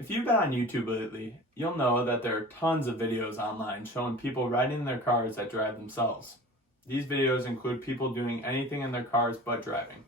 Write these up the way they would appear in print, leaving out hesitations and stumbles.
If you've been on YouTube lately, you'll know that there are tons of videos online showing people riding in their cars that drive themselves. These videos include people doing anything in their cars but driving.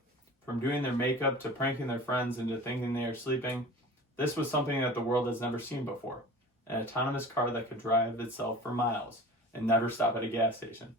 From doing their makeup to pranking their friends into thinking they are sleeping, this was something that the world has never seen before. An autonomous car that could drive itself for miles and never stop at a gas station.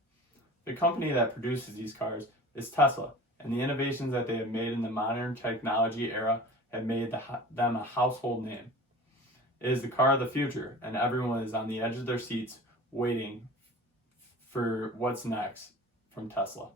The company that produces these cars is Tesla, and the innovations that they have made in the modern technology era have made them a household name. It is the car of the future, and everyone is on the edge of their seats waiting for what's next from Tesla.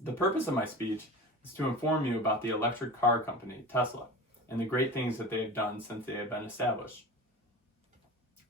The purpose of my speech is to inform you about the electric car company, Tesla, and the great things that they have done since they have been established.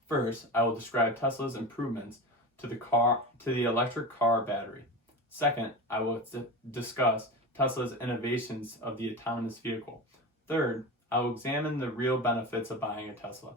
First, I will describe Tesla's improvements to the electric car battery. Second, I will discuss Tesla's innovations of the autonomous vehicle. Third, I will examine the real benefits of buying a Tesla,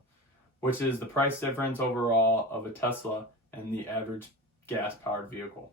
which is the price difference overall of a Tesla and the average gas-powered vehicle.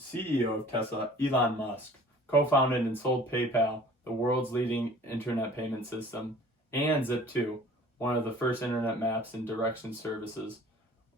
CEO of Tesla, Elon Musk, co-founded and sold PayPal, the world's leading internet payment system, and Zip2, one of the first internet maps and direction services,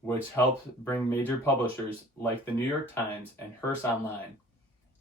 which helped bring major publishers like the New York Times and Hearst online.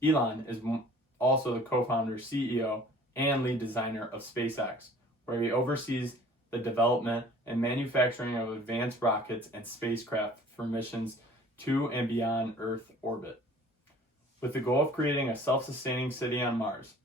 Elon is also the co-founder, CEO, and lead designer of SpaceX, where he oversees the development and manufacturing of advanced rockets and spacecraft for missions to and beyond Earth orbit, with the goal of creating a self-sustaining city on Mars.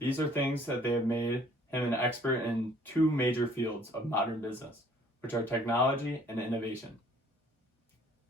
These are things that they have made him an expert in two major fields of modern business, which are technology and innovation.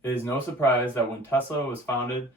It is no surprise that when Tesla was founded,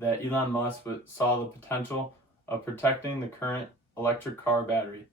that Elon Musk saw the potential of protecting the current electric car battery.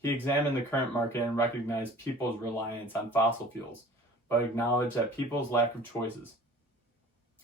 He examined the current market and recognized people's reliance on fossil fuels, but acknowledged that people's lack of choices.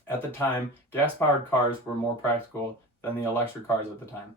At the time, gas-powered cars were more practical than the electric cars at the time.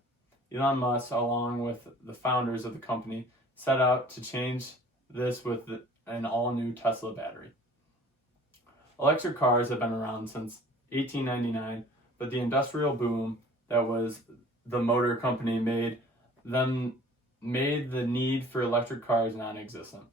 Elon Musk, along with the founders of the company, set out to change this with an all-new Tesla battery. Electric cars have been around since 1899, but the industrial boom that was the motor company made the need for electric cars non-existent.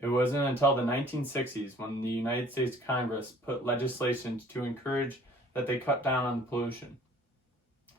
It wasn't until the 1960s when the United States Congress put legislation to encourage that they cut down on pollution.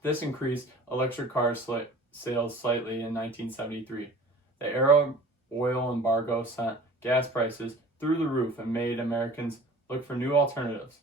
This increased electric car sales slightly in 1973. The Arab oil embargo sent gas prices through the roof and made Americans look for new alternatives.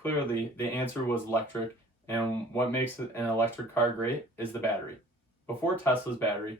Clearly, the answer was electric, and what makes an electric car great is the battery. Before Tesla's battery,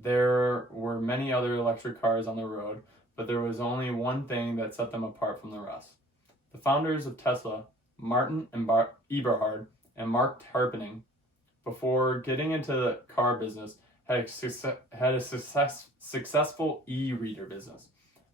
there were many other electric cars on the road, but there was only one thing that set them apart from the rest. The founders of Tesla, Martin Eberhard and Mark Tarpenning, before getting into the car business, had a successful e-reader business.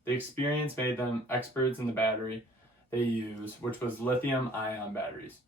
The experience made them experts in the battery they use, which was lithium-ion batteries.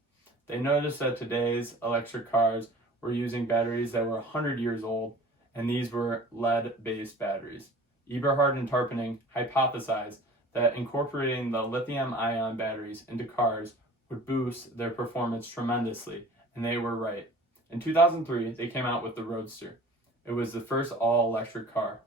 They noticed that today's electric cars were using batteries that were 100 years old, and these were lead-based batteries. Eberhard and Tarpenning hypothesized that incorporating the lithium-ion batteries into cars would boost their performance tremendously, and they were right. In 2003, they came out with the Roadster. It was the first all-electric car.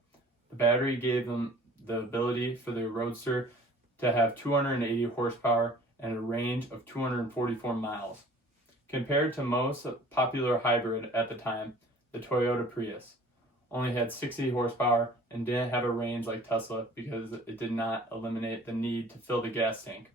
The battery gave them the ability for the Roadster to have 280 horsepower and a range of 244 miles. Compared to most popular hybrid at the time, the Toyota Prius only had 60 horsepower and didn't have a range like Tesla because it did not eliminate the need to fill the gas tank.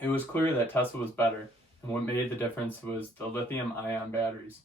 It was clear that Tesla was better, and what made the difference was the lithium-ion batteries.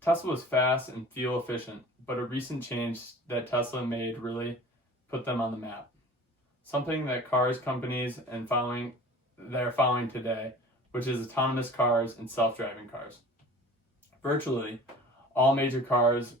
Tesla was fast and fuel efficient, but a recent change that Tesla made really put them on the map. Something that cars companies are following today, which is autonomous cars and self-driving cars. Virtually all major cars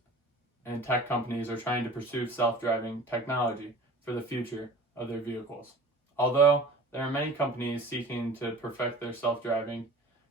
and tech companies are trying to pursue self-driving technology for the future of their vehicles. Although there are many companies seeking to perfect their self-driving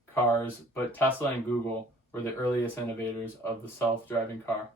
cars, but Tesla and Google were the earliest innovators of the self-driving car.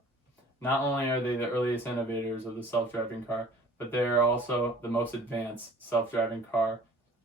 Not only are they the earliest innovators of the self-driving car, but they are also the most advanced self-driving car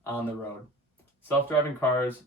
on the road. Self-driving cars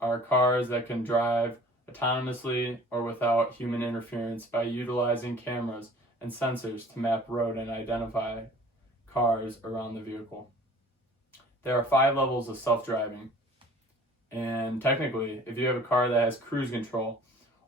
are cars that can drive autonomously or without human interference by utilizing cameras and sensors to map road and identify cars around the vehicle. There are 5 levels of self-driving, and technically, if you have a car that has cruise control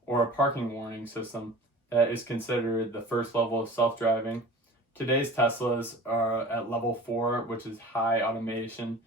or a parking warning system, that is considered the first level of self-driving. Today's Teslas are at level 4, which is high automation.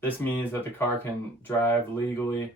This means that the car can drive legally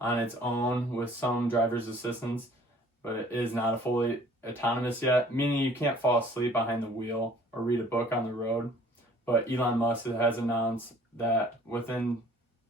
on its own with some driver's assistance, but it is not a fully autonomous yet, meaning you can't fall asleep behind the wheel or read a book on the road. But Elon Musk has announced that within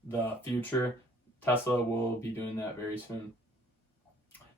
the future, Tesla will be doing that very soon.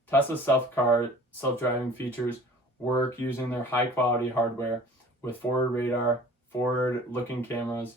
Tesla's self-driving features work using their high-quality hardware with forward radar, forward-looking cameras,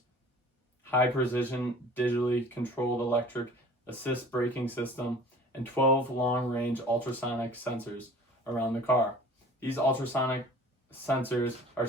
high-precision digitally controlled electric assist braking system, and 12 long-range ultrasonic sensors around the car. These ultrasonic sensors are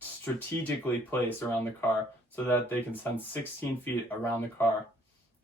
strategically placed around the car so that they can sense 16 feet around the car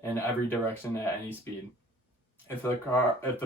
in every direction at any speed. If the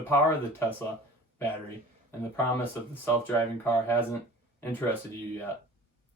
power of the Tesla battery and the promise of the self-driving car hasn't interested you yet,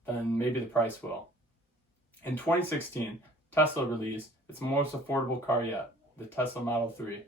then maybe the price will. In 2016, Tesla released its most affordable car yet, the Tesla Model 3.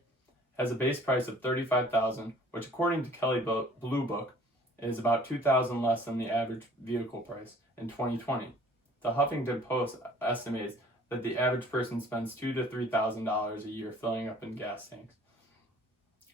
Has a base price of $35,000, which according to Kelley Blue Book is about $2,000 less than the average vehicle price in 2020. The Huffington Post estimates that the average person spends $2,000 to $3,000 a year filling up in gas tanks.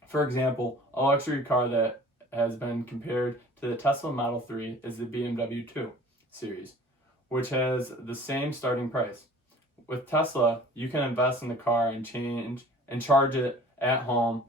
For example, a luxury car that has been compared to the Tesla Model 3 is the BMW 2 series, which has the same starting price. With Tesla, you can invest in the car and charge it at home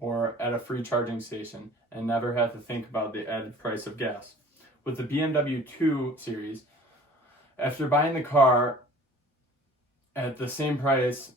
or at a free charging station and never have to think about the added price of gas. With the BMW 2 series, after buying the car at the same price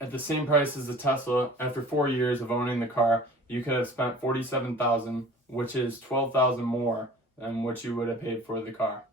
as the Tesla, after 4 years of owning the car, you could have spent $47,000, which is $12,000 more than what you would have paid for the car.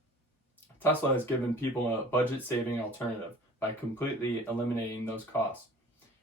Tesla has given people a budget-saving alternative by completely eliminating those costs.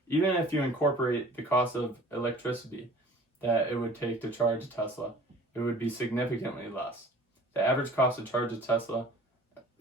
Even if you incorporate the cost of electricity that it would take to charge a Tesla, it would be significantly less. The average cost to charge a Tesla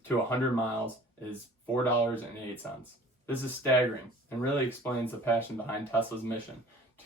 to 100 miles is $4.08. This is staggering and really explains the passion behind Tesla's mission to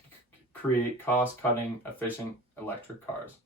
create cost-cutting, efficient electric cars.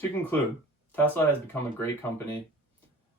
To conclude, Tesla has become a great company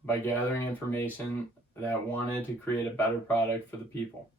by gathering information that wanted to create a better product for the people.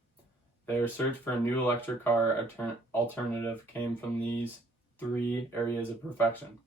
Their search for a new electric car alternative came from these 3 areas of perfection.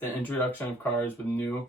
The introduction of cars with new,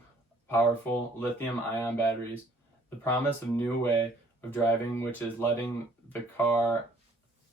powerful lithium-ion batteries, the promise of new way of driving, which is letting the car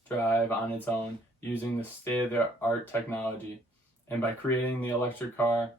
drive on its own using the state-of-the-art technology, and by creating the electric car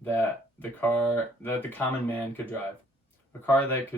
that the common man could drive. A car that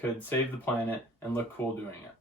could save the planet and look cool doing it.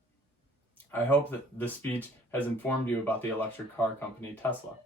I hope that this speech has informed you about the electric car company Tesla.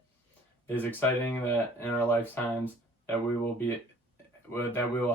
It is exciting that in our lifetimes that we will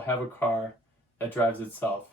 have a car that drives itself.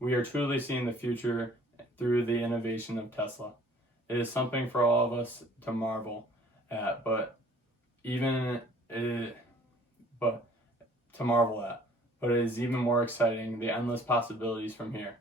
We are truly seeing the future through the innovation of Tesla. It is something for all of us to marvel at, but it is even more exciting the endless possibilities from here.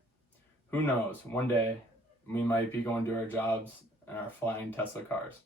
Who knows, one day we might be going to our jobs in our flying Tesla cars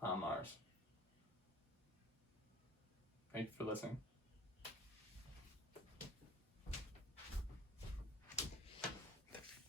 on Mars. Thank you for listening.